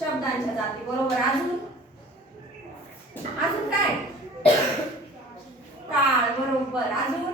शब्दांच्या जाती बरोबर. अजून अजून काय काळ बरोबर. अजून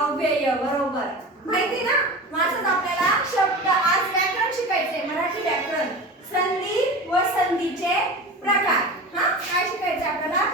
अव्यय बरोबर. माहिती ना माझं आपल्याला शब्द आज व्याकरण शिकायचे मराठी व्याकरण. संधी व संधीचे प्रकार. हा काय शिकायचे आपल्याला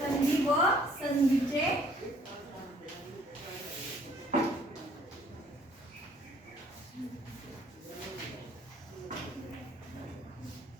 संधी व संधीचे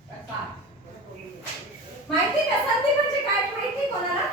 प्रकार. माहिती का संधी म्हणजे काय माहिती कोणाला?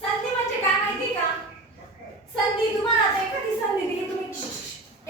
संधी म्हणजे काय माहिती का? संधी तुम्हाला आता एखादी संधी दिली तुम्ही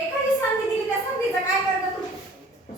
एखादी संधी दिली त्या संधीचं काय करता तुम्ही?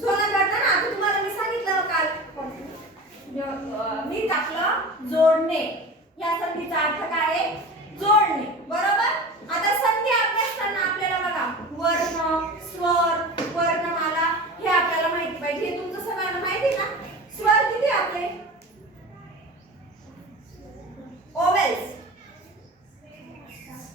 सोनं करता ना. आता तुम्हाला मी सांगितलं काल मी टाकलं जोडणे. या संधीचा अर्थ काय आहे? जोडणे बरोबर. आता संधी अभ्यासताना आपल्याला बघा वर्ण स्वर वर्णमाला हे आपल्याला माहिती पाहिजे. हे तुमचं सगळ्यांना माहिती ना. स्वर किती आपले ओवेल्स.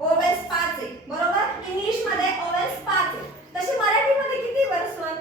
ओवेल्स 5 आहे बरोबर. इंग्लिश मध्ये ओवेल्स 5 आहे. तसे मराठी मध्ये किती वर स्वर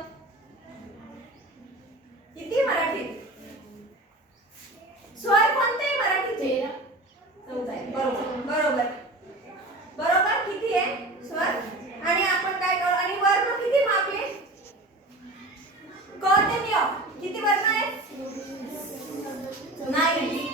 किती मराठीत स्वर कोणते मराठीचे 14 आहे बरोबर. बरोबर बरोबर. किती आहे स्वर आणि आपण काय करू आणि वर्ण किती मापले क ते य किती वर्ण आहेत? नाही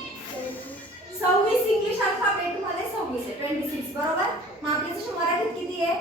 26 इंग्लिश अल्फाबेट मध्ये 26 आहे 26 बरोबर. मापले तसे मराठीत किती आहे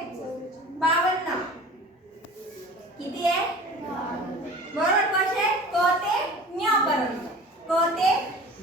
52. किती आहे बरोबर. कसे क ते ञ पर्यंत. क ते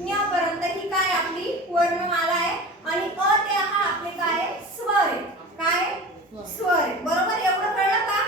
ञ पर्यंत ही काय आपली वर्णमाला आहे आणि क ते हा आपले काय आहे स्वर आहे. काय स्वर आहे बरोबर. एवढं कळलं का?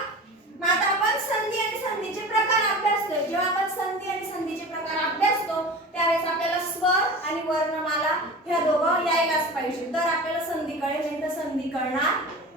मग आता आपण संधी आणि संधीचे प्रकार अभ्यासतोय. जेव्हा आपण संधी आणि संधीचे प्रकार अभ्यासतो त्यावेळेस आपल्याला स्वर आणि वर्णमाला ह्या दोघं यायलाच पाहिजे. तर आपल्याला संधी कळेल नाही तर संधी कळणार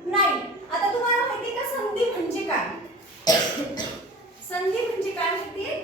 नाही. आता तुम्हाला माहिती का संधी म्हणजे काय? संधी म्हणजे काय माहिती आहे?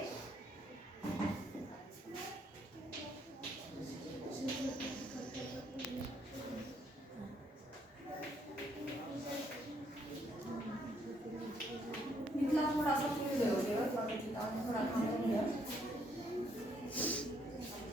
इथला थोडासा फुल देऊ थोडा थांबून घ्या.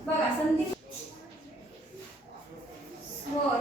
बघा संधी स्वर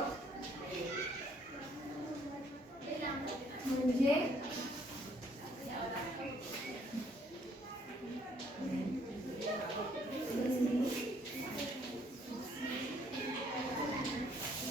म्हणजे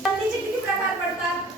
संधीचे किती प्रकार पडतात?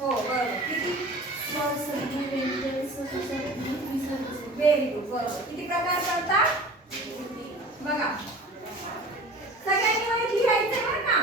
हो बरोबर. किती स्वर संधी व्हेरी गुड बरोबर. किती प्रकार पडतात बघा. सगळ्यांनी मला लिहायचं बरं का.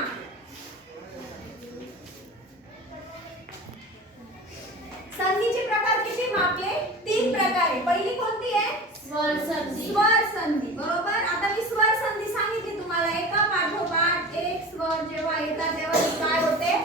संधीचे प्रकार किती मापले? 3 प्रकार आहे. पहिली कोणती आहे? स्वर संधी. स्वर संधी बरोबर. आता मी स्वर संधी सांगितली तुम्हाला. एका पाठोपाठ एक स्वर जेव्हा येतात तेव्हा काय होते?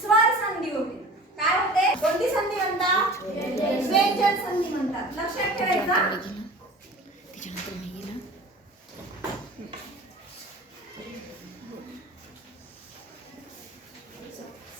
स्वर संधी होते. काय होते? कोणती संधी म्हणतात? व्यंजन संधी म्हणतात. लक्षात ठेवायचं.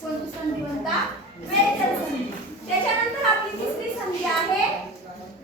कोणती संधी म्हणतात? व्यंजन संधी. त्याच्यानंतर आपली तिसरी संधी आहे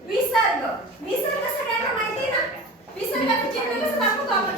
विसर्ग. विसर्ग सगळ्यांना माहिती ना. विसर्गाचं चिन्ह कसं दाखवतो आपण?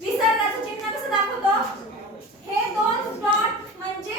विसर्गाचं चिन्ह कसं दाखवतो? हे 2 डॉट म्हणजे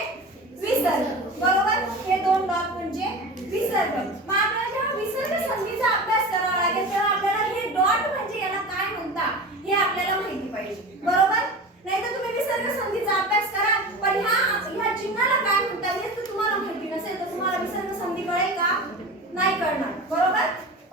विसर्ग बरोबर. हे 2 डॉट म्हणजे विसर्ग. मग आपल्याला जेव्हा विसर्ग संधीचा अभ्यास करावा लागेल तेव्हा आपल्याला हे डॉट म्हणजे याला काय म्हणतात हे आपल्याला माहिती पाहिजे बरोबर. नाहीतर तुम्ही विसर्ग संधीचा अभ्यास करा पण ह्या चिन्हाला काय म्हणतात हे जर तुम्हाला माहिती नसेल तर तुम्हाला विसर्ग संधी कळेल का? नाही कळणार बरोबर.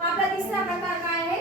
आपला तिसरा प्रकार काय आहे?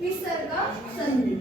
विसर्ग संधी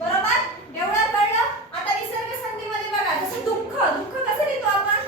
बरोबर. एवढं कळलं. आता विसर्ग संधीमध्ये बघा जसं दुःख. दुःख कसं लिहितो आपण?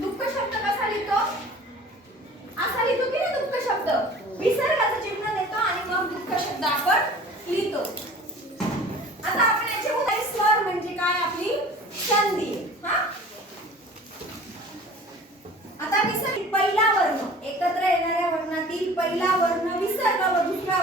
दुःख शब्द कसा लिहितो? असा लिहितो की नाही दुःख शब्द? विसर्गाचं चिन्ह देतो आणि मग दुःख शब्द आपण लिहितो. आता आपण याचे उदाहरण स्वर म्हणजे काय आपली संधी. हा आता विसर्ग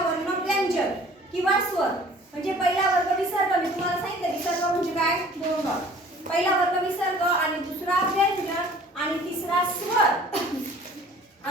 वर्ण व्यंजन किंवा स्वर. म्हणजे पहिला वर्ग विसर्ग, मी तुम्हाला सांगितलं विसर्ग म्हणजे काय, दोन भाग. पहिला वर्ग विसर्ग आणि दुसरा व्यंजन आणि तिसरा स्वर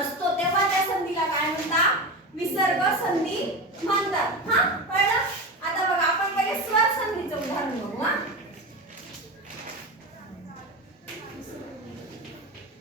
असतो, तेव्हा त्या संधीला काय म्हणतात, विसर्ग संधी म्हणतात. हा कळलं. आता बघा आपण पहिले स्वर संधीचं उदाहरण बघू. हा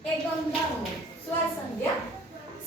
एक दोन उदाहरण स्वर संधी.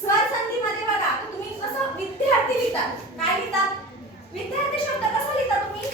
स्वर संधीमध्ये बघा तुम्ही कसं विद्यार्थी लिहितात, काय लिहितात, विद्यार्थी शब्द कसा लिहिता तुम्ही,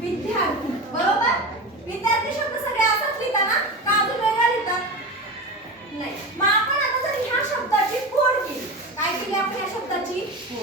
विद्यार्थी, बरोबर. विद्यार्थी शब्द सगळे असंच लिहिता ना, का अजून वेगळा लिहितात, नाही. मग आपण आता जर ह्या शब्दाची फोड केली, काय केली आपण ह्या शब्दाची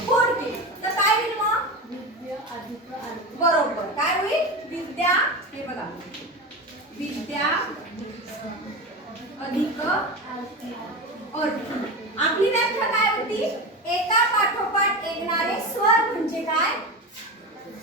फोड केली, तर काय होईल मग, विद्या अधिक, बरोबर. काय होईल, विद्या, हे बघा, विद्या अधिक अर्थी. आपली व्याख्या काय होती, एका पाठोपाठ येणारे स्वर म्हणजे काय,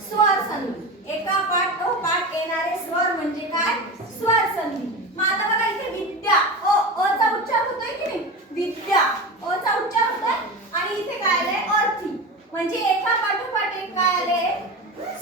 स्वर संधी. एका पाठोपाठ येणारे स्वर म्हणजे काय, स्वर संधी. मग आता बघा इथे विद्या, अ चा उच्चार होतोय की नाही, विद्या अ चा उच्चार होतोय, आणि इथे काय आले, अर्थी. म्हणजे एका पाठोपाठ एक काय आले,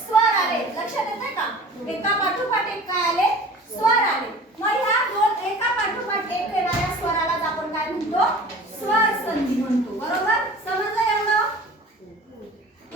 स्वर आले. लक्षात येतंय का, एका पाठोपाठ एक काय आले, स्वर आले. मग ह्या दोन एका पाठोपाठ एक येणाऱ्या स्वरालाच आपण काय म्हणतो, स्वर संधी म्हणतो. बरोबर. समजलं एवढं,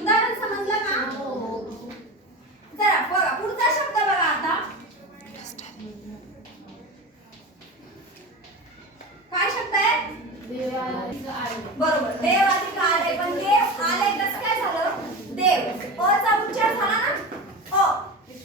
उदाहरण समजलं का. जरा बघा पुढचा शब्द बघा आता, काय शब्द आहे, बरोबर, देव अधिक आलय. पण देव आलय कसं काय झालं, देव अ चा उच्चार झाला ना, अ,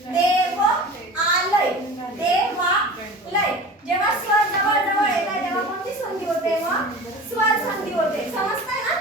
देव आलय, देवालय. जेव्हा स्वर जवळ जवळ येतात तेव्हा कोणती संधी होते, मग स्वर संधी होते. समजतंय ना.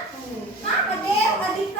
हा मग देव अधिक,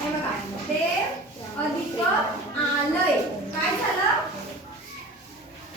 हे बघा, देव अधिक आलय, काय झालं,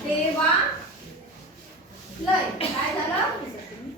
देवा लय, काय झालं,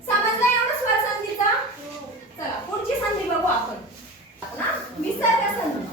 समजलं एवढं स्वर संधीचा. चला पुढची संधी बघू आपण ना, विसर्ग संधी.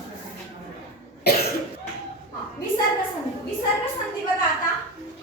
विसर्ग संधी, विसर्ग संधी बघा आता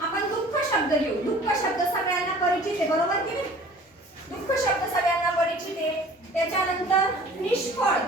आपण दुःख शब्द घेऊ. दुःख शब्द सगळ्यांना परिचित आहे, बरोबर की नाही, दुःख शब्द सगळ्यांना परिचित आहे. त्याच्यानंतर निष्फळ,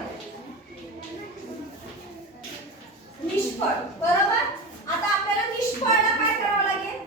निष्फळ, बरोबर. आता आपल्याला निष्फळला काय करावं लागेल,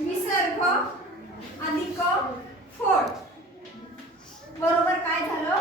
विसर्ग अधिक फळ, बरोबर. काय झालं,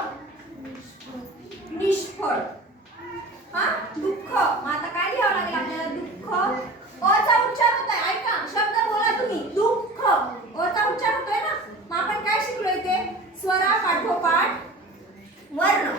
निष्फळ. हा दुःख. मग आता काय लिहावं लागेल आपल्याला, दुःख अ चा उच्चार होतोय, ऐका शब्द बोला तुम्ही, दुःख अ चा उच्चार होतोय ना. मग आपण काय शिकलो इथे, स्वरा पाठोपाठ वर्ण.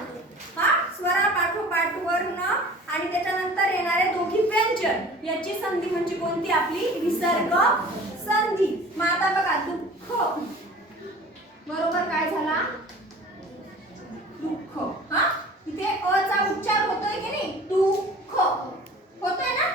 हा स्वरा पाठोपाठ वर्ण आणि त्याच्यानंतर येणारे दोघी व्यंजन, याची संधी म्हणजे कोणती, आपली विसर्ग संधी. मग आता बघा दुःख, बरोबर. काय झाला, दुःख. हा इथे अ चा उच्चार होतोय की नाही, दुःख होतोय ना.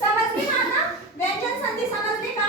समजली ना आता, व्यंजन संधी समजली का,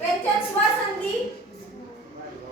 व्यंजन स्वर संधी,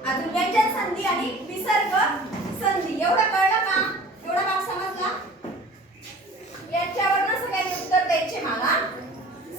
अजून व्यंजन संधी आणि विसर्ग संधी. एवढं कळलं का, एवढा भाग समजला. याच्यावर ना सगळ्यांनी उत्तर द्यायचे मला.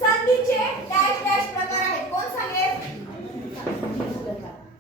संधीचे डॅश डॅश प्रकार आहेत, कोण सांगेल,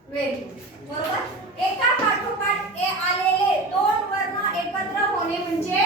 व्हेरी गुड, बरोबर. एका पाठोपाठ आलेले दोन वर्ण एकत्र होणे म्हणजे,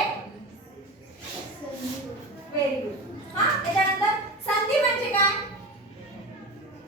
व्हेरी गुड. हा त्याच्यानंतर संधी म्हणजे काय,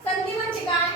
संधी म्हणजे काय,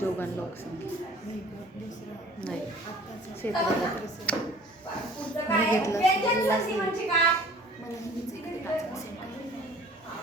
दोघां लोक नाही व्यंजन संधी म्हणजे काय,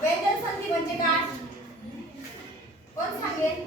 व्यंजन संधी म्हणजे काय, कोण सांगेल,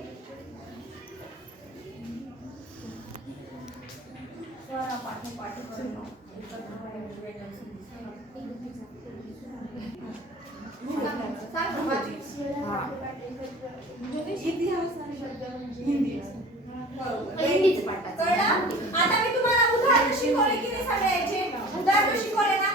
आता मी तुम्हाला उदाहरण शिकवले की नाही, सगळ्याचे उदाहरण शिकवले ना.